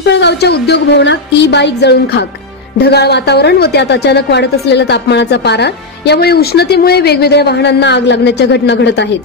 पिंपळगावच्या उद्योग भवनात e bike जळून खाक. ढगाळ वातावरण व त्यात अचानक वाढत असलेला तापमानाचा पारा यामुळे उष्णतेमुळे वेगवेगळ्या वाहनांना आग लागण्याच्या घटना घडत आहेत.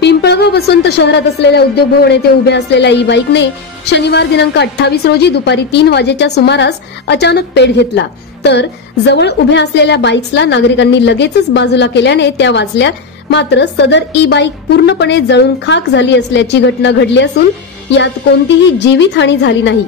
पिंपळगाव बसवंत शहरात असलेल्या उद्योग भवन येथे उभ्या असलेल्या ई बाईकने शनिवार दिनांक 28 रोजी दुपारी 3 वाजेच्या सुमारास अचानक पेट घेतला. तर जवळ उभ्या असलेल्या बाईक्सला नागरिकांनी लगेचच बाजूला केल्याने त्या वाचल्या. मात्र सदर ई बाईक पूर्णपणे जळून खाक झाली असल्याची घटना घडली असून यात कोणतीही जीवितहानी झाली नाही.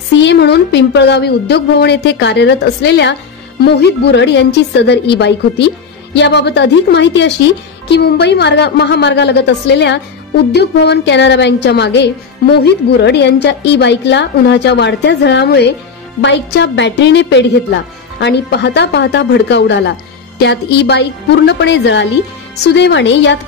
सीए म्हणून पिंपळगावी उद्योग भवन येथे कार्यरत असलेल्या मोहित बुरड यांची सदर ई बाईक होती. याबाबत अधिक माहिती अशी की मुंबई महामार्गालगत असलेल्या उद्योग भवन कॅनरा बँकच्या मागे मोहित बुरड यांच्या ई बाईकला उन्हाच्या वाढत्या झळामुळे बाईकच्या बॅटरीने पेट घेतला आणि पाहता पाहता भडका उडाला. त्यात ई बाईक पूर्णपणे जळाली. सुदैवाने यात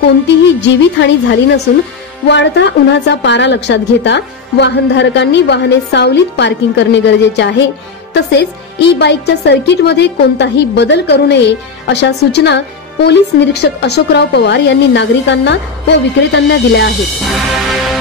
कोणतीही जीवितहानी झाली नसून वाढता उन्हाचा पारा लक्षात घेता वाहनधारकांनी वाहने सावलीत पार्किंग करणे गरजेचे आहे. तसेच ई बाईकच्या सर्किटमध्ये कोणताही बदल करू नये अशा सूचना पोलीस निरीक्षक अशोकराव पवार यांनी नागरिकांना व विक्रेत्यांना दिल्या आहेत.